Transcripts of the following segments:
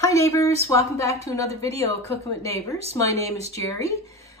Hi neighbors, welcome back to another video of Cooking with Neighbors. My name is Jerry.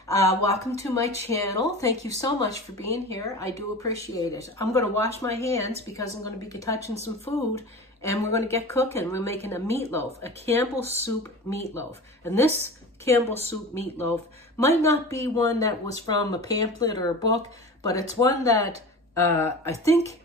Welcome to my channel. Thank you so much for being here. I do appreciate it. I'm going to wash my hands because I'm going to be touching some food and we're going to get cooking. We're making a meatloaf, a Campbell soup meatloaf. And this Campbell soup meatloaf might not be one that was from a pamphlet or a book, but it's one that I think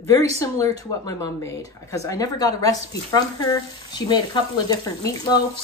very similar to what my mom made, because I never got a recipe from her. She made a couple of different meatloaves.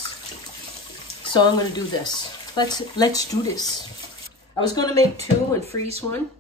So I'm going to do this. Let's do this. I was going to make two and freeze one,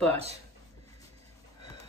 but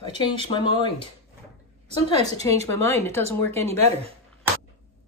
I changed my mind. Sometimes I change my mind, it doesn't work any better.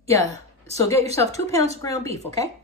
Yeah, so get yourself 2 pounds of ground beef, okay?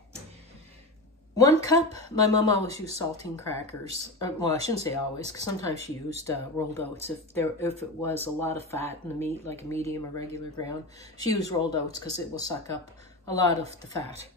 1 cup, my mom always used saltine crackers. Well, I shouldn't say always, because sometimes she used rolled oats. If it was a lot of fat in the meat, like a medium or regular ground, she used rolled oats because it will suck up a lot of the fat.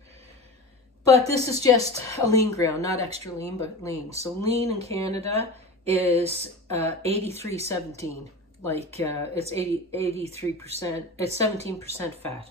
But this is just a lean ground, not extra lean, but lean. So lean in Canada is 83-17. Like it's 83%, it's 17% fat.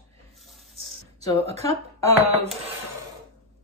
So a cup of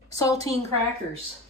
saltine crackers,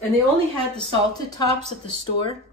and they only had the salted tops at the store,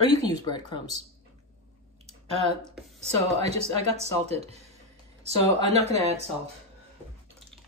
or you can use breadcrumbs. So I got salted, so I'm not going to add salt.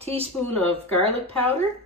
Teaspoon of garlic powder,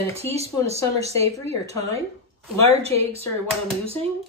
and a teaspoon of summer savory or thyme. Large eggs are what I'm using.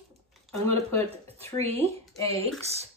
I'm going to put 3 eggs.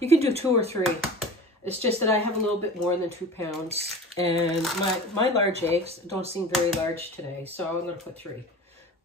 You can do 2 or 3. It's just that I have a little bit more than 2 pounds, and my large eggs don't seem very large today, so I'm going to put 3.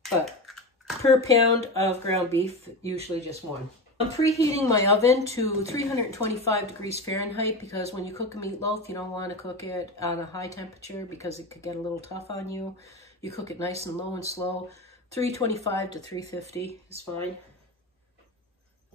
But per pound of ground beef, usually just 1. I'm preheating my oven to 325 degrees Fahrenheit because when you cook a meatloaf, you don't want to cook it on a high temperature because it could get a little tough on you. You cook it nice and low and slow. 325 to 350 is fine.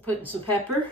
Putting some pepper.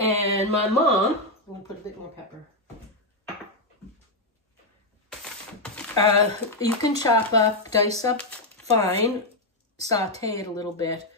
And my mom, I'm going to put a bit more pepper. You can chop up, dice up fine, saute it a little bit,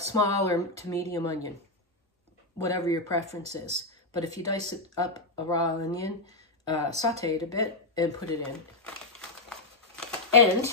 small or to medium onion, whatever your preference is. But if you dice it up a raw onion, saute it a bit and put it in.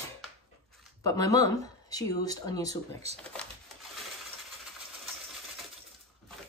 But my mom, she used onion soup mix.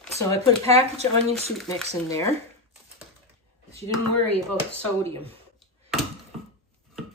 So I put a package of onion soup mix in there. She didn't worry about the sodium.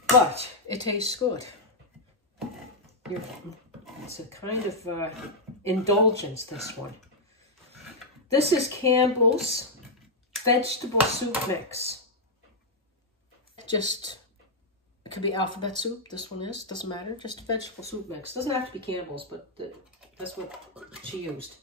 But it tastes good. It's a kind of indulgence, this one. This is Campbell's vegetable soup mix. Just, it could be alphabet soup, this one is, doesn't matter. Just a vegetable soup mix. Doesn't have to be Campbell's, but that's what she used.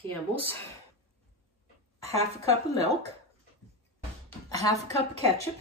Campbell's, 1/2 cup of milk, 1/2 cup of ketchup,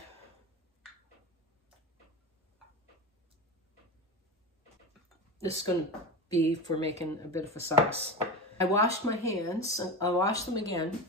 this is going to be for making a bit of a sauce. I washed my hands, I'll wash them again.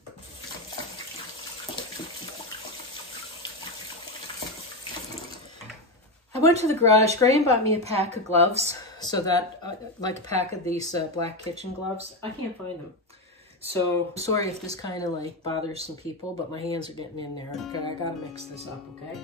I went to the garage. Graham bought me a pack of gloves, so that, like a pack of these black kitchen gloves. I can't find them. So, sorry if this kind of like bothers some people, but my hands are getting in there. Okay, I gotta mix this up, okay?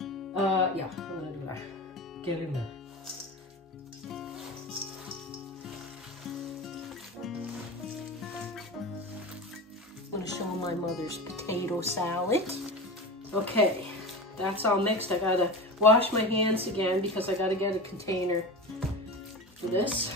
Yeah, I'm gonna do that. Get in there. I'm gonna show my mother's potato salad. Okay, that's all mixed. I gotta wash my hands again because I gotta get a container for this.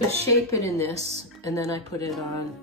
I shape it in this, and then I put it on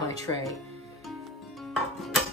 my tray.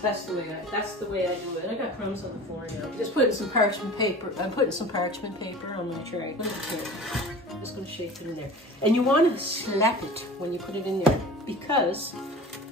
That's the way I do it. I got crumbs on the floor now. Just putting some parchment paper. I'm putting some parchment paper on my tray. I'm just going to shape it in there. And you want to slap it when you put it in there because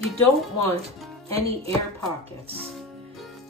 you don't want any air pockets.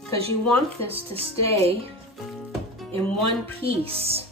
Because you want this to stay in one piece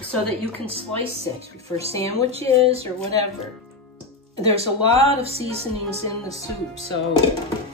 so that you can slice it for sandwiches or whatever. There's a lot of seasonings in the soup, so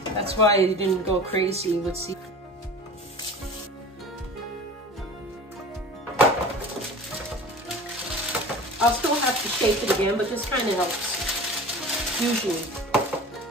that's why I didn't go crazy with seasoning. I'll still have to shake it again, but this kind of helps.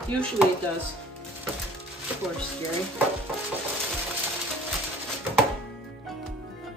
Usually it does. Of course, Jerry.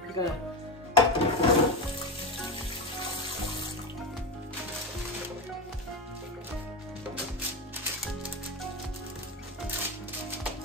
You're gonna.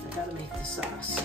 I gotta make the sauce.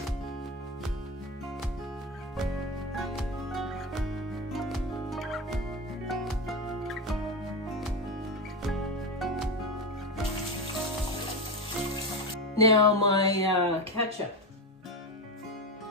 Now my ketchup.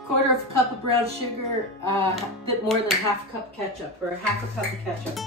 1/4 cup of brown sugar, a bit more than 1/2 cup ketchup, or 1/2 cup of ketchup.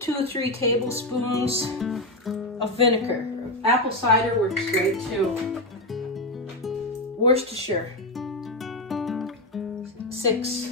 2 or 3 tablespoons of vinegar. Apple cider works great too. Worcestershire. 6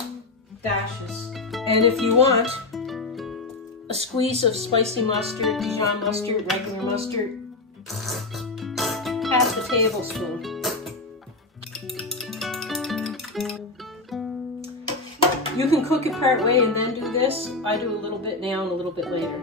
dashes. And if you want, a squeeze of spicy mustard, Dijon mustard, regular mustard. 1/2 a tablespoon. You can cook it part way and then do this. I do a little bit now and a little bit later.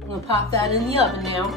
I'm gonna pop that in the oven now.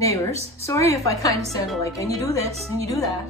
Neighbors, sorry if I kind of sounded like, and you do this, and you do that.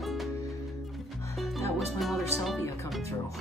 That was my mother Sylvia coming through.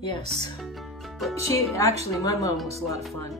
Yes. But she, actually, my mom was a lot of fun.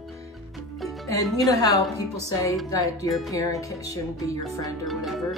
And you know how people say that your parent shouldn't be your friend or whatever?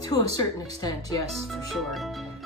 To a certain extent, yes, for sure.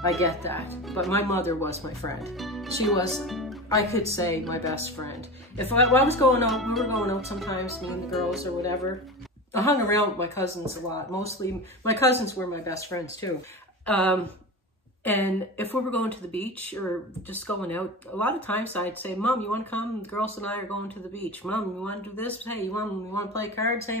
I get that. But my mother was my friend. She was, I could say, my best friend. If I was going out, we were going out sometimes, me and the girls or whatever. I hung around with my cousins a lot. Mostly, my cousins were my best friends too. And if we were going to the beach or just going out, a lot of times I'd say, Mom, you want to come? The girls and I are going to the beach. Mom, you want to do this? Hey, you want to play cards? Hey,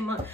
Mom.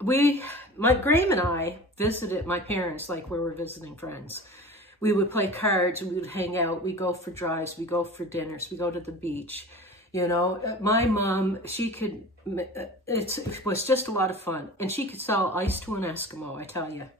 Graham and I visited my parents like we were visiting friends. We would play cards, we would hang out, we go for drives, we go for dinners, we go to the beach. You know, my mom, she could, it was just a lot of fun. And she could sell ice to an Eskimo, I tell you.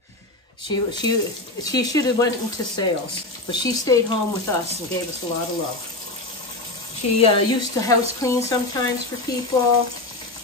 She should have went into sales, but she stayed home with us and gave us a lot of love. She used to house clean sometimes for people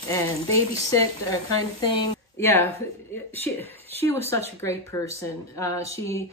and babysit, kind of thing. Yeah, she was such a great person. She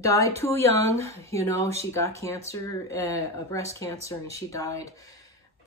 died too young, you know, she got cancer, a breast cancer, and she died.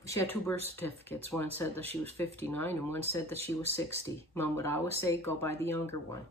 She had 2 birth certificates. One said that she was 59 and one said that she was 60. Mom would always say, go by the younger one.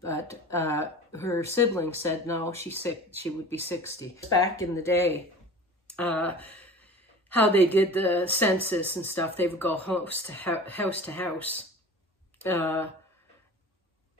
But her siblings said, no, she's sick. She would be 60. Back in the day, how they did the census and stuff, they would go house to house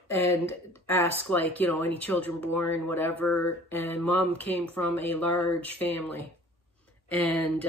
and ask, like, you know, any children born, whatever. And Mom came from a large family. And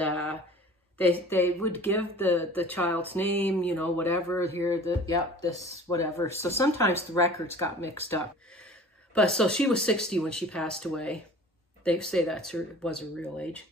they would give the child's name, you know, whatever, here, this, whatever. So sometimes the records got mixed up. But so she was 60 when she passed away. They say that was her real age.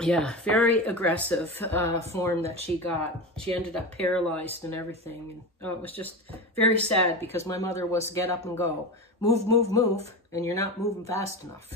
Yeah, very aggressive form that she got. She ended up paralyzed and everything. And it was just very sad because my mother was get up and go. Move, move, move, and you're not moving fast enough.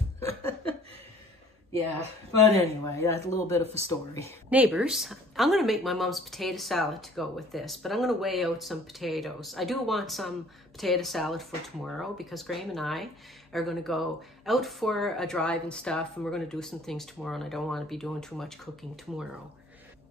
Yeah, but anyway, that's a little bit of a story. Neighbors, I'm going to make my mom's potato salad to go with this, but I'm going to weigh out some potatoes. I do want some potato salad for tomorrow because Graham and I are going to go out for a drive and stuff, and we're going to do some things tomorrow, and I don't want to be doing too much cooking tomorrow.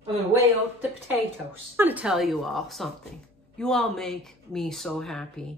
I'm going to weigh out the potatoes. I want to tell you all something. You all make me so happy.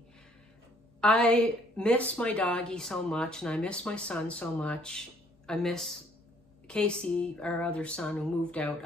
I miss my doggie so much, and I miss my son so much. I miss Casey, our other son, who moved out.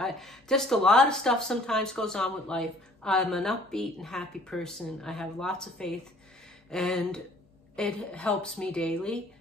Just a lot of stuff sometimes goes on with life. I'm an upbeat and happy person. I have lots of faith, and it helps me daily.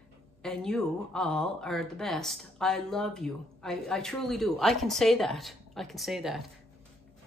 And you all are the best. I love you. I truly do. I can say that. I can say that.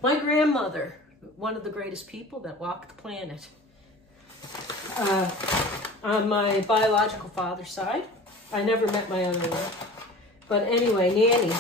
My grandmother one of the greatest people that walked the planet. On my biological father's side, I never met my other one. But anyway, Nanny,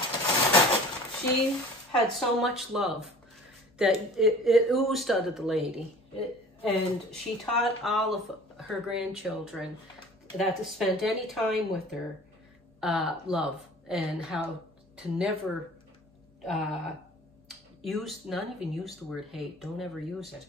she had so much love that it oozed out of the lady. And she taught all of her grandchildren that to spend any time with her, love, and how to never not even use the word hate. Don't ever use it.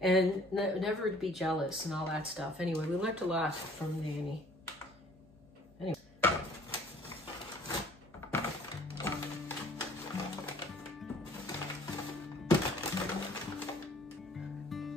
And never to be jealous and all that stuff. Anyway, we learned a lot from Nanny. Anyway.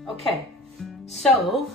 Okay, so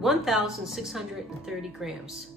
1,630 grams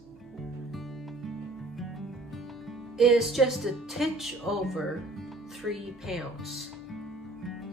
is just a titch over 3 pounds.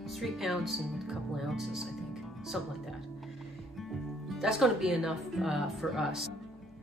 3 pounds and a couple ounces, I think. Something like that. That's going to be enough for us.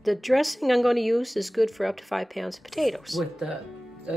The dressing I'm going to use is good for up to 5 pounds of potatoes. With the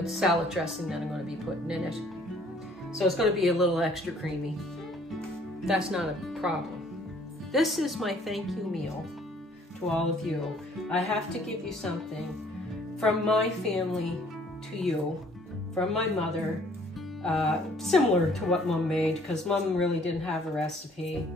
salad dressing that I'm going to be putting in it. So it's going to be a little extra creamy. That's not a problem. This is my thank you meal to all of you. I have to give you something from my family to you, from my mother. Similar to what Mom made, because Mom really didn't have a recipe.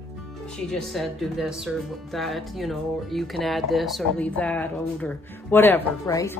She just said do this or that, you know, or you can add this or leave that out or whatever, right?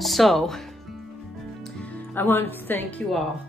So I want to thank you all.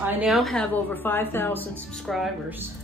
I now have over 5,000 subscribers,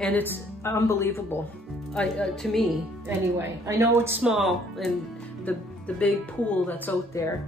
and it's unbelievable to me anyway. I know it's small in the big pool that's out there.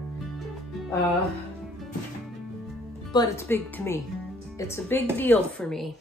But it's big to me. It's a big deal for me.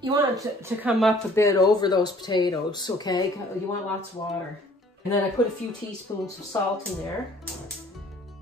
You want it to come up a bit over those potatoes, okay? You want lots of water. And then I put a few teaspoons of salt in there.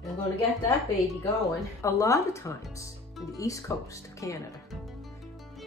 I'm gonna get that baby going. A lot of times, in the East Coast of Canada,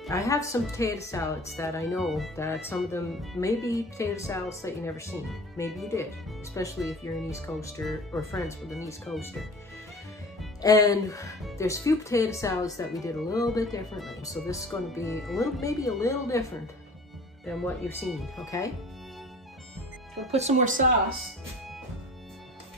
I have some potato salads that I know that some of them may be potato salads that you never seen. Maybe you did, especially if you're an East Coaster or friends with an East Coaster. And there's a few potato salads that we did a little bit differently. So this is going to be maybe a little different than what you've seen, okay? I'm going to put some more sauce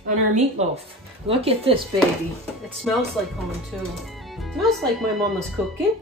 on our meatloaf. Look at this baby. It smells like home too. It smells like my mama's cooking.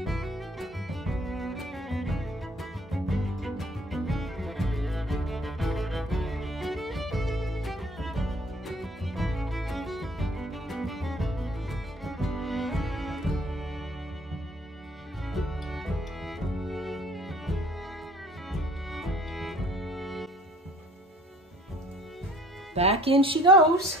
Back in she goes.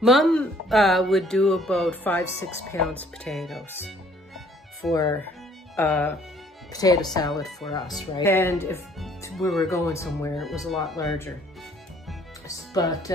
Mom would do about 5-6 pounds of potatoes for potato salad for us, right? And if we were going somewhere, it was a lot larger. But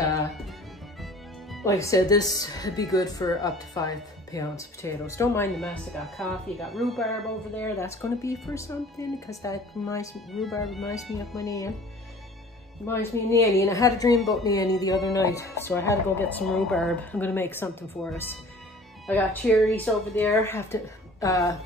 like I said, this would be good for up to 5 pounds of potatoes. Don't mind the mess. I got coffee, I got rhubarb over there. That's going to be for something, because that rhubarb reminds me of my nan. Reminds me of Nanny, and I had a dream about Nanny the other night, so I had to go get some rhubarb. I'm gonna make something for us. I got cherries over there.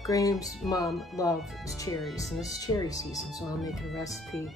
Graham's mom loves cherries, and this is cherry season, so I'll make a recipe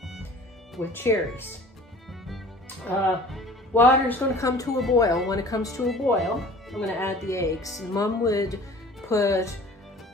with cherries. Water is gonna come to a boil. When it comes to a boil, I'm gonna add the eggs. And Mom would put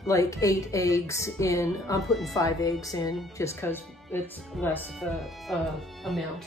like 8 eggs in. I'm putting 5 eggs in just because it's less of a amount.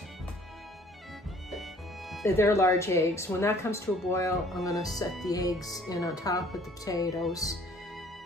They're large eggs. When that comes to a boil, I'm gonna set the eggs in on top with the potatoes,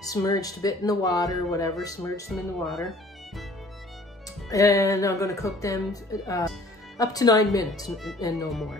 submerged a bit in the water, whatever, submerge them in the water. And I'm gonna cook them up to 9 minutes and no more.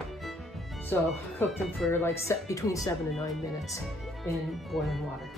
So cook them for like between 7 and 9 minutes in boiling water.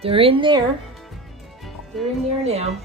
They're in there. They're in there now.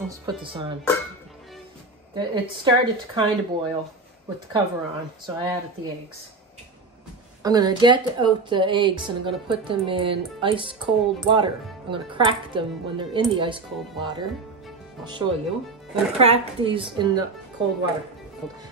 Let's put this on. It started to kind of boil with the cover on, so I added the eggs. I'm gonna get out the eggs and I'm gonna put them in ice cold water. I'm gonna crack them when they're in the ice cold water. I'll show you. I'm gonna crack these in the cold water.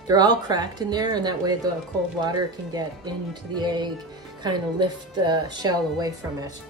They're all cracked in there, and that way the cold water can get into the egg, kind of lift the shell away from it.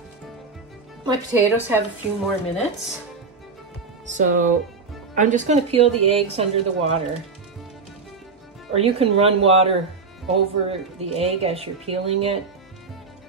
My potatoes have a few more minutes, so I'm just going to peel the eggs under the water. Or you can run water over the egg as you're peeling it,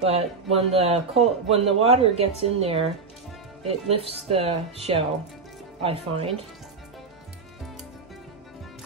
but when the water gets in there, it lifts the shell, I find.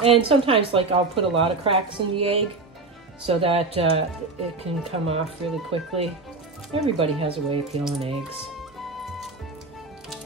And sometimes, like, I'll put a lot of cracks in the egg so that it can come off really quickly. Everybody has a way of peeling eggs.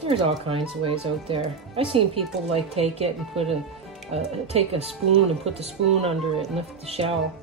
There's all kinds of ways out there. I've seen people like take it and put take a spoon and put the spoon under it and lift the shell.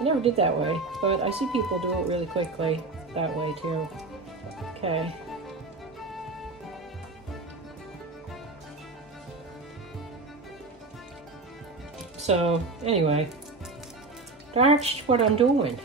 I never did that way, but I see people do it really quickly that way too. Okay. So anyway, that's what I'm doing.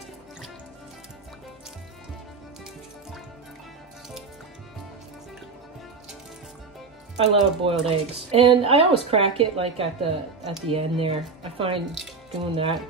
I love boiled eggs, and I always crack it like at the end there. I find doing that.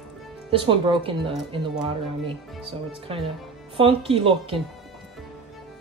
This one broke in the water on me, so it's kind of funky looking.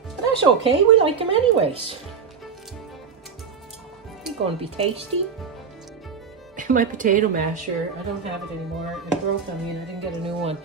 But that's okay. We like them anyways. They're going to be tasty. My potato masher, I don't have it anymore. It broke on me and I didn't get a new one.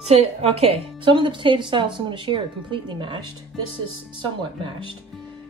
So, okay, some of the potato salads I'm going to share are completely mashed. This is somewhat mashed.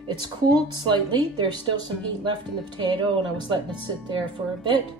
It's cooled slightly. There's still some heat left in the potato, and I was letting it sit there for a bit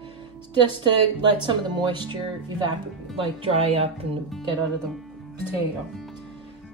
just to let some of the moisture evaporate, like dry up and get out of the potato.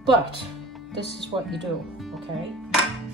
But this is what you do, okay?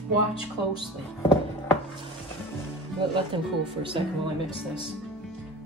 Watch closely. Let them cool for a second while I mix this.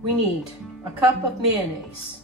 We need a cup of mayonnaise.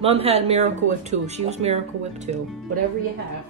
Mom had Miracle Whip too. She used Miracle Whip too. Whatever you have.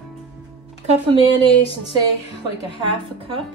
Cup of mayonnaise, and say like a half a cup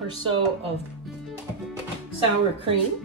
or so of sour cream.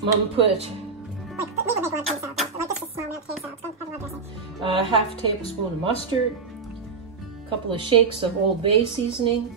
Mom put half a tablespoon of mustard, a couple of shakes of Old Bay seasoning,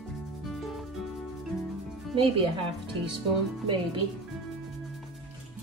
maybe a half a teaspoon, maybe.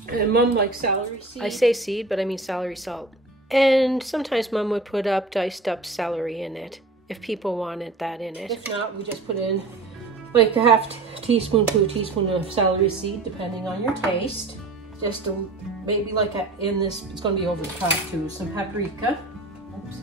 And Mom likes celery seed. I say seed, but I mean celery salt. And sometimes Mom would put up diced up celery in it, if people wanted that in it. If not, we just put in like a half teaspoon to a teaspoon of celery seed, depending on your taste. Just maybe like in this, it's going to be over the top too, some paprika. Oops.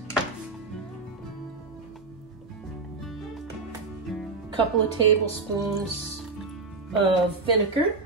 Couple of tablespoons of vinegar.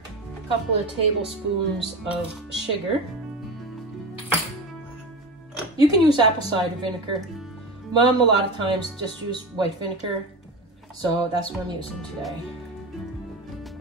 Couple of tablespoons of sugar. You can use apple cider vinegar. Mom a lot of times just use white vinegar, so that's what I'm using today.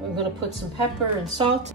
I'm gonna put some pepper and salt,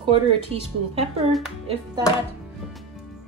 quarter a teaspoon pepper, if that,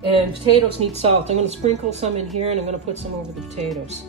and potatoes need salt. I'm gonna sprinkle some in here and I'm gonna put some over the potatoes.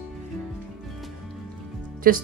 Just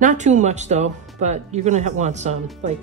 not too much though, but you're gonna want some. Like,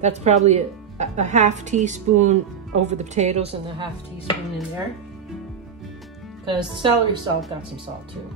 that's probably a half teaspoon over the potatoes and a half teaspoon in there. Because the celery salt got some salt too.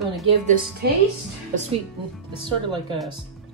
Gonna give this taste a sweet, it's sort of like a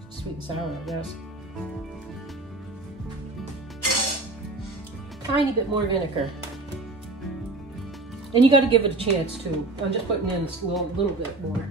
sweet and sour, I guess. Tiny bit more vinegar. And you gotta give it a chance too. I'm just putting in a little bit more.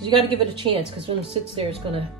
You gotta give it a chance, because when it sits there, it's gonna,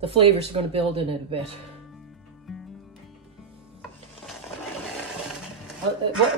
the flavors are gonna build in it a bit.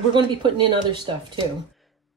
We're going to be putting in other stuff too.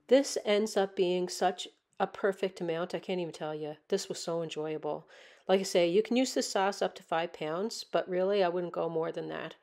This ends up being such a perfect amount. I can't even tell you. This was so enjoyable. Like I say, you can use this sauce up to 5 pounds, but really I wouldn't go more than that.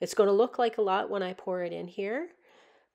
It's going to look like a lot when I pour it in here,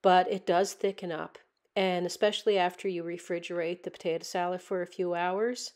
but it does thicken up. And especially after you refrigerate the potato salad for a few hours,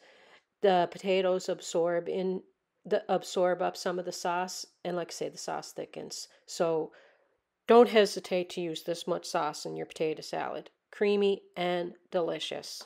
the potatoes absorb up some of the sauce, and like I say, the sauce thickens. So don't hesitate to use this much sauce in your potato salad. Creamy and delicious.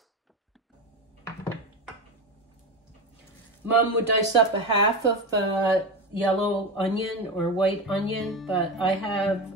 Mom would dice up a half of yellow onion or white onion, but I have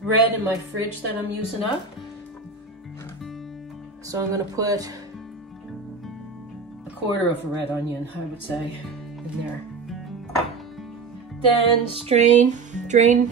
red in my fridge that I'm using up. So I'm going to put a quarter of a red onion, I would say, in there. Then drain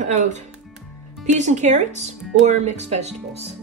out peas and carrots or mixed vegetables.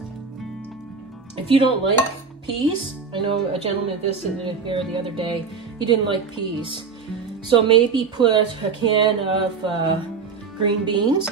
If you don't like peas, I know a gentleman visited here the other day, he didn't like peas. So maybe put a can of green beans,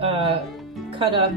cut up,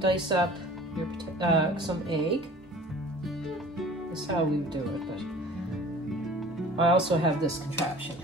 dice up your, some egg. That's how we would do it, but I also have this contraption.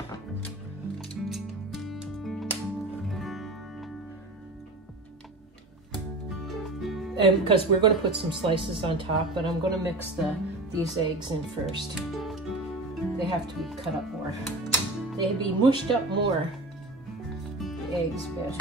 And because we're going to put some slices on top, but I'm going to mix these eggs in first. They have to be cut up more. They be mushed up more, the eggs a bit.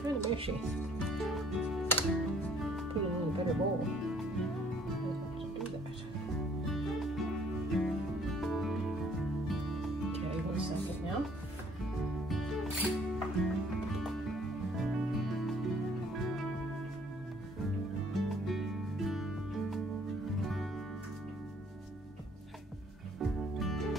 Kind of mushy. Put it in a better bowl. I have to do that. Okay, 1 second now.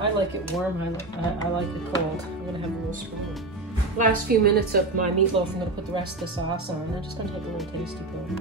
I like it warm, I like it cold. I'm gonna have a little spoon. Last few minutes of my meatloaf, I'm gonna put the rest of the sauce on. I'm just gonna take a little tasty bit.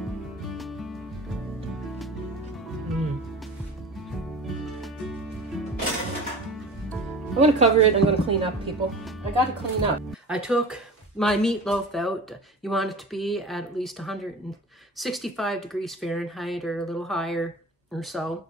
I'm gonna cover it, I'm gonna clean up, people. I gotta clean up. I took my meatloaf out. You want it to be at least 165 degrees Fahrenheit or a little higher or so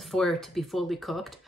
for it to be fully cooked.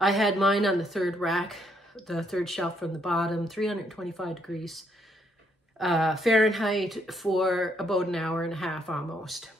I had mine on the third rack, the third shelf from the bottom, 325 degrees Fahrenheit for about an hour and a half almost.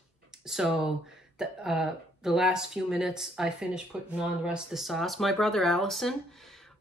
So the last few minutes, I finished putting on the rest of the sauce. My brother Allison,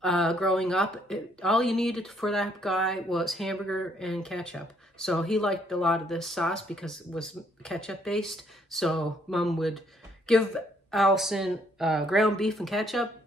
growing up, all you needed for that guy was hamburger and ketchup. So he liked a lot of this sauce because it was ketchup based. So Mom would give Allison ground beef and ketchup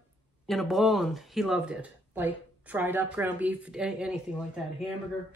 in a bowl, and he loved it. Like fried up ground beef, anything like that, a hamburger.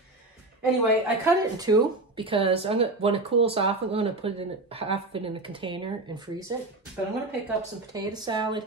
Anyway, I cut it in two because when it cools off, I'm gonna put it in half of it in a container and freeze it. But I'm gonna pick up some potato salad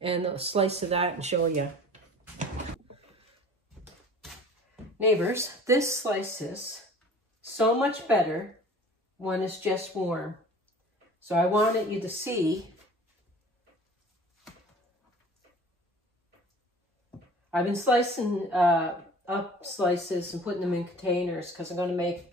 and a slice of that and show you. Neighbors, this slices so much better when it's just warm. So I wanted you to see. I've been slicing up slices and putting them in containers because I'm going to make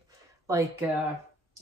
like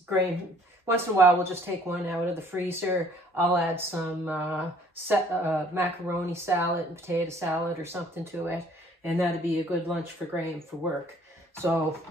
grain. Once in a while, we'll just take one out of the freezer. I'll add some macaroni salad and potato salad or something to it. And that'd be a good lunch for Graham for work. So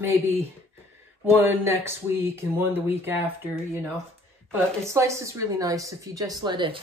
maybe one next week and one the week after, you know. But it slices really nice if you just let it,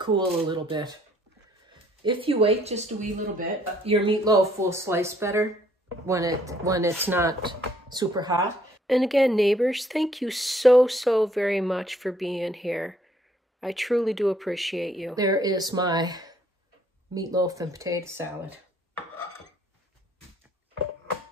cool a little bit. If you wait just a wee little bit, your meatloaf will slice better when it's not super hot. And again, neighbors, thank you so very much for being here. I truly do appreciate you. There is my meatloaf and potato salad.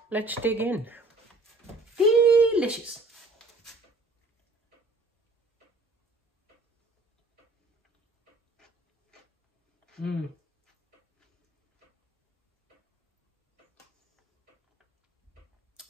Let's dig in. Delicious.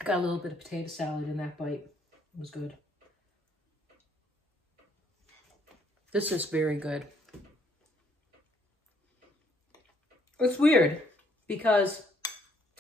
Got a little bit of potato salad in that bite. It was good. This is very good. It's weird because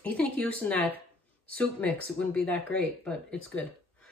you think using that soup mix, it wouldn't be that great, but it's good.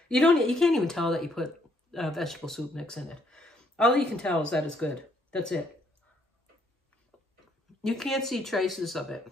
You can't even tell that you put vegetable soup mix in it. All you can tell is that it's good. That's it. You can't see traces of it.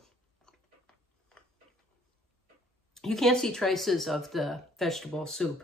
You can't see traces of the vegetable soup.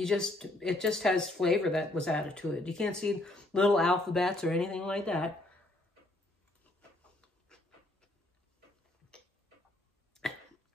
It just has flavor that was added to it. You can't see little alphabets or anything like that.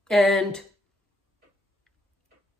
And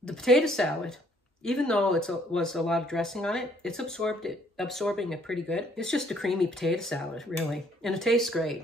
the potato salad, even though it was a lot of dressing on it, it's absorbing it pretty good. It's just a creamy potato salad, really. And it tastes great.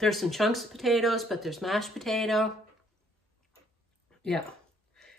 There's some chunks of potatoes, but there's mashed potato. Yeah.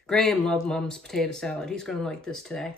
Graham loved Mom's potato salad. He's going to like this today.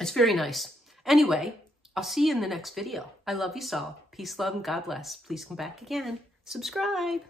It's very nice. Anyway, I'll see you in the next video. I love you all. Peace, love, and God bless. Please come back again. Subscribe.